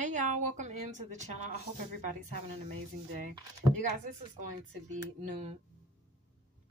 Hey y'all, welcome into the channel. I hope everybody's having an amazing day. You guys, this is going to be noon.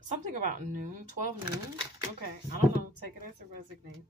Something about noon, 12 noon. Okay, I don't know. Take it as it resonates.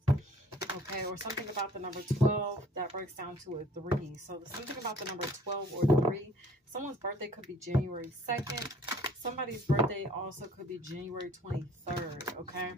Okay, or something about the number 12 that breaks down to a 3. So something about the number 12 or 3. Someone's birthday could be January 2nd. Somebody's birthday also could be January 23rd, okay?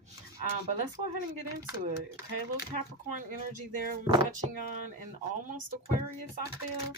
But let's go ahead and get into it, okay? A little Capricorn energy there we're touching on, and almost Aquarius, I feel.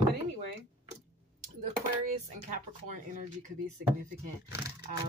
But anyway, the Aquarius and Capricorn energy could be significant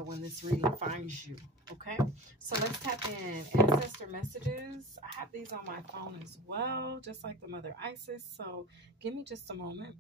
when this reading finds you, okay? So let's tap in ancestor messages. I have these on my phone as well, just like the Mother Isis. So give me just a moment.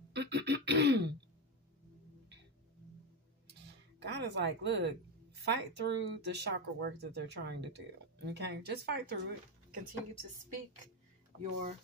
God is like, look, fight through the chakra work that they're trying to do, okay? Just fight through it. Continue to speak your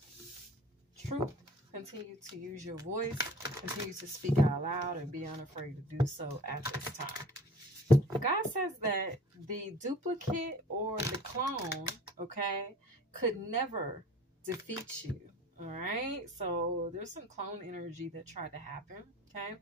truth. Continue to use your voice. Continue to speak out loud and be unafraid to do so at this time. God says that the duplicate or the clone, okay, could never defeat you, all right? So there's some clone energy that tried to happen, okay?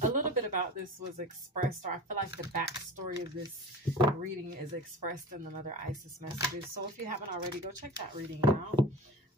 A little bit about this was expressed, or I feel like the backstory of this reading is expressed in the Mother Isis messages. So if you haven't already, go check that reading out.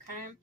Okay.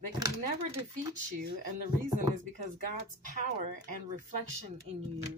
They can never defeat you. And the reason is because God's power and reflection in you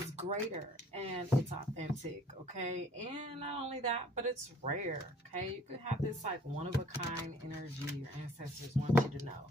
is greater and it's authentic. Okay. And not only that, but it's rare. Okay. You could have this like one-of-a-kind energy your ancestors want you to know.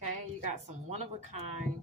Okay. You got some one-of-a-kind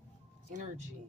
energy.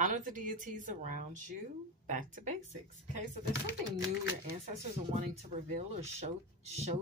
Honor the deities around you. Back to basics. Okay, so there's something new your ancestors are wanting to reveal or show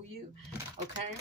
you. Okay,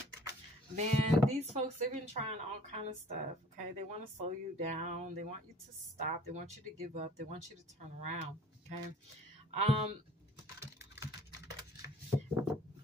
man, these folks, they've been trying all kind of stuff. Okay, they want to slow you down. They want you to stop. They want you to give up. They want you to turn around. Okay,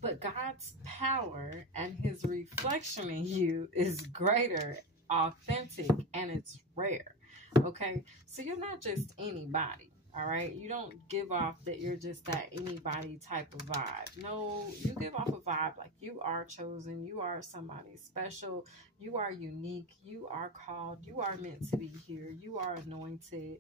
but God's power and his reflection in you is greater, authentic, and it's rare. Okay, so you're not just anybody. All right, you don't give off that you're just that anybody type of vibe. No, you give off a vibe like you are chosen, you are somebody special, you are unique, you are called, you are meant to be here, you are anointed,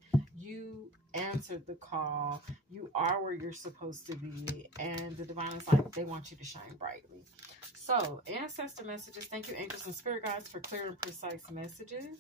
you answered the call, you are where you're supposed to be, and the divine is like, they want you to shine brightly. So, ancestor messages, thank you angels and spirit guides for clear and precise messages.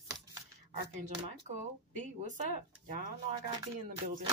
Archangel Michael, B, what's up? Y'all know I got B in the building.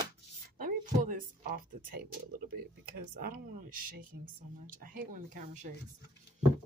Let me pull this off the table a little bit because I don't want it shaking so much. I hate when the camera shakes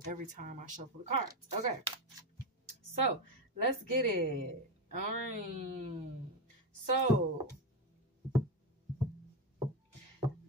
every time I shuffle the cards. Okay, so let's get it. All right. So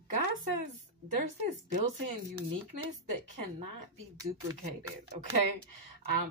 God says there's this built-in uniqueness that cannot be duplicated, okay?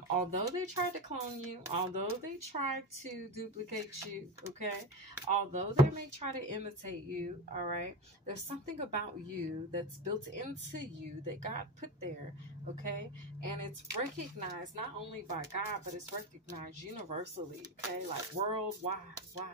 Although they tried to clone you, although they tried to duplicate you, okay? Although they may try to imitate you, all right? There's something about you that's built into you that God put there, okay? And it's recognized not only by God, but it's recognized universally, okay? Like worldwide, wide,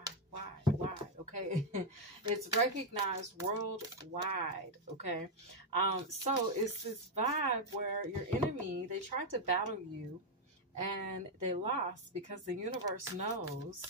okay? It's recognized worldwide, okay? So it's this vibe where your enemy, they tried to battle you and they lost because the universe knows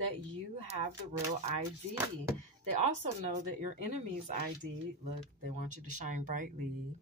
that you have the real ID. They also know that your enemy's ID, look, they want you to shine brightly.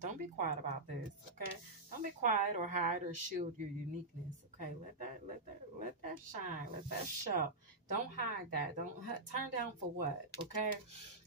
Don't be quiet about this, okay? Don't be quiet or hide or shield your uniqueness, okay? Let that shine. Let that show. Don't hide that. Don't turn down for what, okay?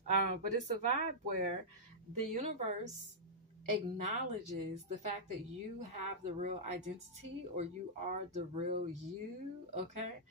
But it's a vibe where the universe acknowledges the fact that you have the real identity, or you are the real you, okay?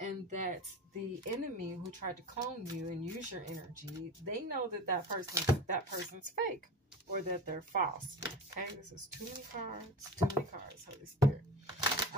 And that the enemy who tried to clone you and use your energy, they know that that person's fake, or that they're false. Okay, this is too many cards, Holy Spirit.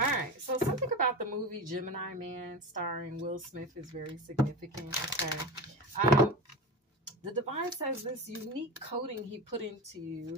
All right, so something about the movie Gemini Man starring Will Smith is very significant. Okay, the divine says this unique coding he put into you,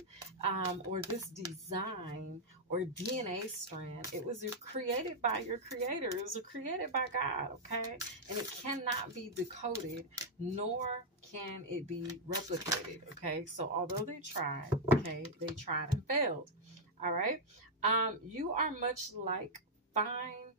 or this design or DNA strand, it was created by your creator. It was created by God, okay? And it cannot be decoded, nor can it be replicated, okay? So although they tried, okay, they tried and failed. All right. You are much like fine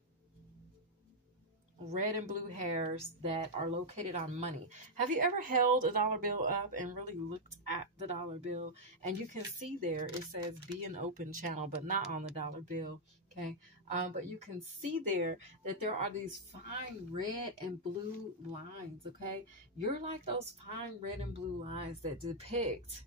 red and blue hairs that are located on money. Have you ever held a dollar bill up and really looked at the dollar bill, and you can see there it says be an open channel, but not on the dollar bill? Okay. But you can see there that there are these fine red and blue lines. Okay. You're like those fine red and blue lines that depict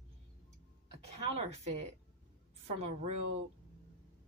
a counterfeit from a real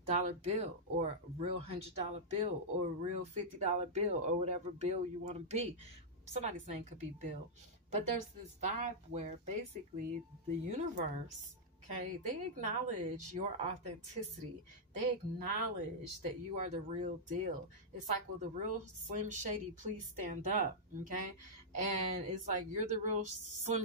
dollar bill, or a real $100 bill, or a real $50 bill, or whatever bill you want to be. Somebody's name could be Bill. But there's this vibe where basically the universe, okay, they acknowledge your authenticity. They acknowledge that you are the real deal. It's like, will the real Slim Shady please stand up? Okay. And it's like, you're the real Slim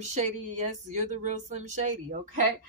Shady. Yes, you're the real Slim Shady. Okay.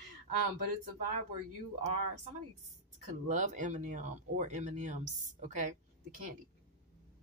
But it's a vibe where you are somebody could love Eminem or M&M's, okay? The candy.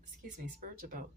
Excuse me, spiritual belt.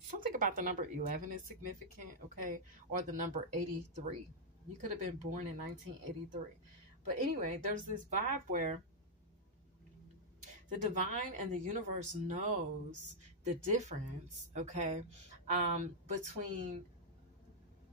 Something about the number 11 is significant, okay? Or the number 83. You could have been born in 1983. But anyway, there's this vibe where the divine and the universe knows the difference, okay, between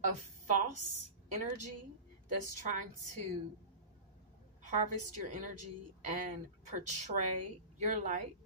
a false energy that's trying to harvest your energy and portray your light,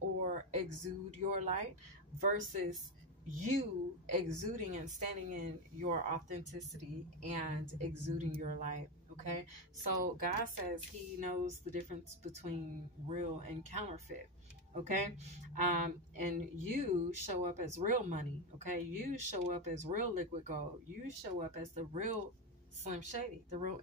or exude your light, versus you exuding and standing in your authenticity and exuding your light. Okay, so God says he knows the difference between real and counterfeit. Okay, and you show up as real money. Okay, you show up as real liquid gold. You show up as the real Slim Shady, the real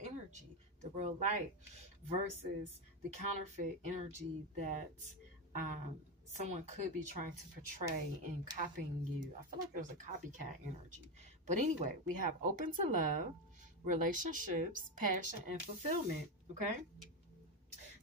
energy, the real light, versus the counterfeit energy that someone could be trying to portray in copying you. I feel like there's a copycat energy. But anyway, we have open to love, relationships, passion, and fulfillment. Okay,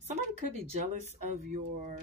somebody could be jealous of your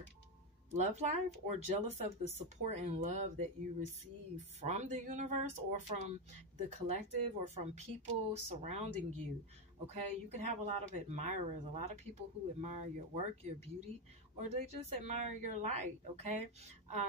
love life, or jealous of the support and love that you receive from the universe, or from the collective, or from people surrounding you. Okay, you can have a lot of admirers, a lot of people who admire your work, your beauty, or they just admire your light. Okay,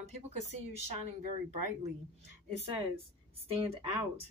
people could see you shining very brightly. It says stand out,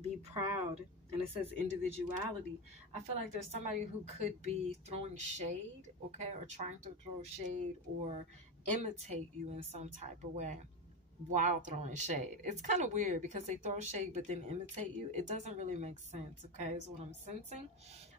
be proud, and it says individuality. I feel like there's somebody who could be throwing shade, okay, or trying to throw shade or imitate you in some type of way while throwing shade. It's kind of weird because they throw shade but then imitate you. It doesn't really make sense, okay, is what I'm sensing.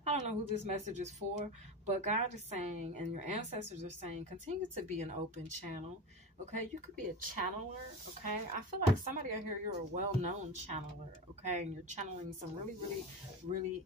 I don't know who this message is for, but God is saying, and your ancestors are saying, continue to be an open channel. Okay, you could be a channeler. Okay, I feel like somebody out here, you're a well-known channeler. Okay, and you're channeling some really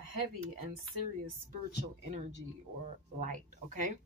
heavy and serious spiritual energy or light. Okay.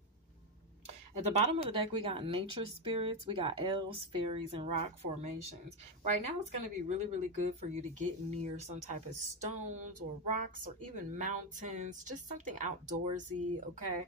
At the bottom of the deck, we got nature spirits, we got elves, fairies, and rock formations. Right now, it's going to be really good for you to get near some type of stones or rocks or even mountains, just something outdoorsy, okay?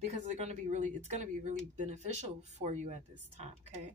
Because it's going to be really beneficial for you at this time, okay?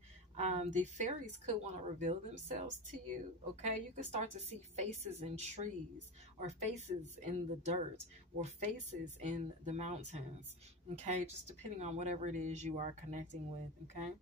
The fairies could want to reveal themselves to you, okay? You could start to see faces in trees, or faces in the dirt, or faces in the mountains, okay? Just depending on whatever it is you are connecting with, okay?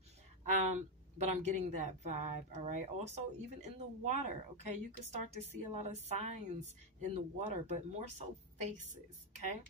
But I'm getting that vibe, all right? Also, even in the water, okay? You could start to see a lot of signs in the water, but more so faces, okay?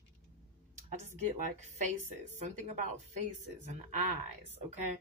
I just get like faces, something about faces and eyes, okay?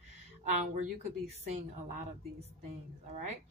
Where you could be seeing a lot of these things, all right?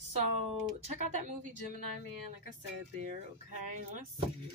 So check out that movie Gemini Man, like I said there, okay? Let's see.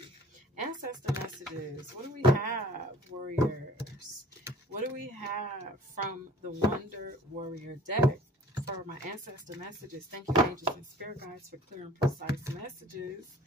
Ancestor messages. What do we have, warriors? What do we have from the Wonder Warrior deck for my ancestor messages? Thank you, angels and spirit guides, for clear and precise messages.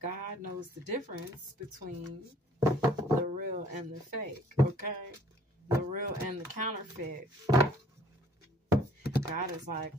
God knows the difference between the real and the fake, okay? The real and the counterfeit. God is like,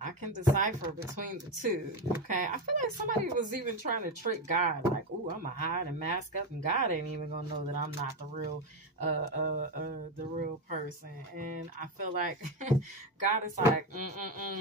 I can decipher between the two, okay? I feel like somebody was even trying to trick God, like, ooh, I'm gonna hide and mask up, and God ain't even gonna know that I'm not the real person. And I feel like God is like,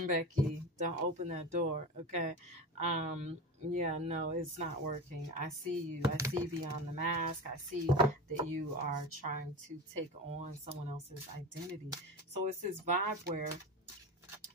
Becky, don't open that door, okay? Yeah, no, it's not working. I see you. I see beyond the mask. I see that you are trying to take on someone else's identity. So it's this vibe where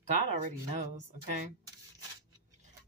God already knows, okay?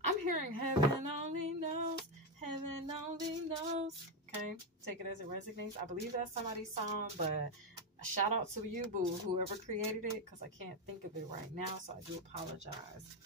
I'm hearing heaven only knows, heaven only knows. Okay, take it as it resonates. I believe that's somebody's song, but a shout out to you, boo, whoever created it, because I can't think of it right now, so I do apologize.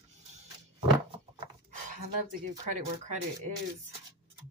I love to give credit where credit is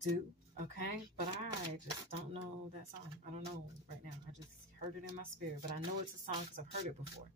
due, okay? But I just don't know that song. I don't know right now. I just heard it in my spirit, but I know it's a song because I've heard it before.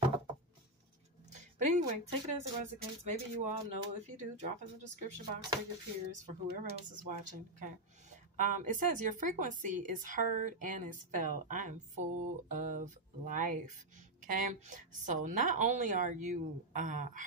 But anyway, take it as it resonates. Maybe you all know. If you do, drop in the description box for your peers, for whoever else is watching, okay? It says, your frequency is heard and is felt. I am full of life. Okay. So not only are you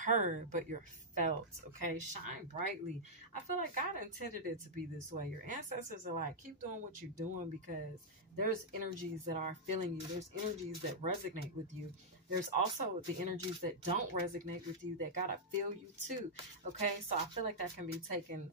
heard, but you're felt. Okay. Shine brightly. I feel like God intended it to be this way. Your ancestors are like, keep doing what you're doing because there's energies that are feeling you. There's energies that resonate with you. There's also the energies that don't resonate with you that gotta feel you too. Okay, so I feel like that can be taken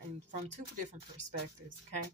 and from two different perspectives. Okay,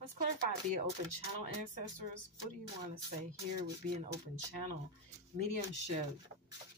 let's clarify via open channel, ancestors. What do you want to say here with being an open channel? Mediumship,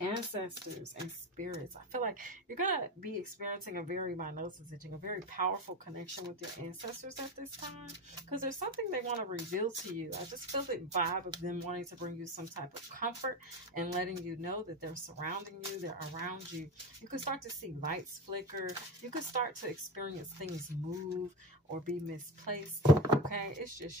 ancestors, and spirits. I feel like you're going to be experiencing a very, my nose is itching, a very powerful connection with your ancestors at this time because there's something they want to reveal to you. I just feel the vibe of them wanting to bring you some type of comfort and letting you know that they're surrounding you, they're around you. You could start to see lights flicker. You could start to experience things move or be misplaced. Okay, it's just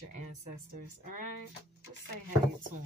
your ancestors. All right, let's say hey to them.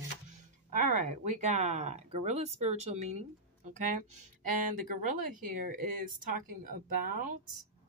All right, we got gorilla spiritual meaning, okay? And the gorilla here is talking about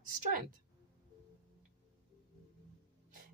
strength.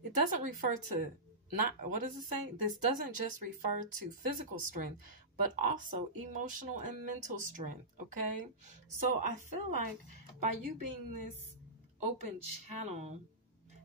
It doesn't refer to, not, what does it say? This doesn't just refer to physical strength, but also emotional and mental strength, okay? So I feel like by you being this open channel,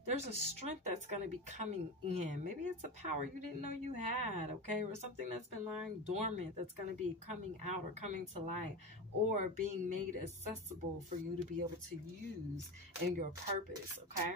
there's a strength that's going to be coming in. Maybe it's a power you didn't know you had, okay? Or something that's been lying dormant that's going to be coming out or coming to light or being made accessible for you to be able to use in your purpose, okay?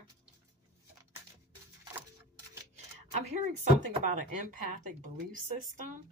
I'm hearing something about an empathic belief system,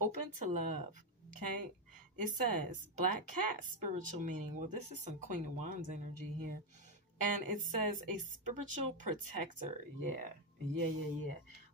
open to love, okay? It says black cat spiritual meaning. Well, this is some Queen of Wands energy here. And it says a spiritual protector. Yeah.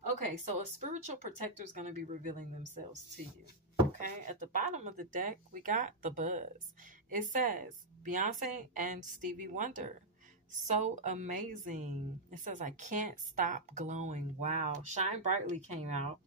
Okay, so a spiritual protector is going to be revealing themselves to you. Okay, at the bottom of the deck, we got the buzz. It says Beyonce and Stevie Wonder. So amazing. It says, I can't stop glowing. Wow. Shine Brightly came out.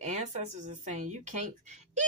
Ancestors are saying you can't,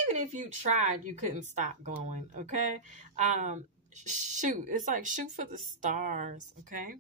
even if you tried, you couldn't stop glowing. Okay. Shoot, it's like shoot for the stars. Okay,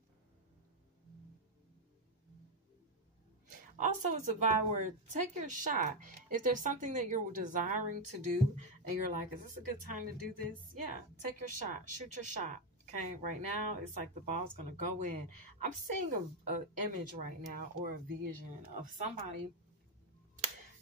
also it's a vibe where take your shot. If there's something that you're desiring to do and you're like, is this a good time to do this? Yeah, take your shot, shoot your shot. Okay, right now it's like the ball's gonna go in. I'm seeing a image right now or a vision of somebody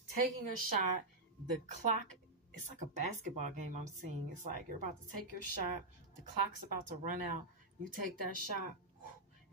taking a shot. The clock, it's like a basketball game I'm seeing. It's like you're about to take your shot. The clock's about to run out. You take that shot,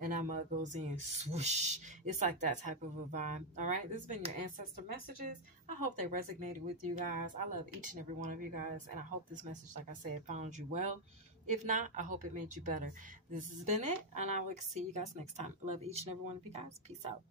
and that mug goes in. Swoosh. It's like that type of a vibe. All right. This has been your ancestor messages. I hope they resonated with you guys. I love each and every one of you guys. And I hope this message, like I said, found you well. If not, I hope it made you better. This has been it. And I will see you guys next time. I love each and every one of you guys. Peace out.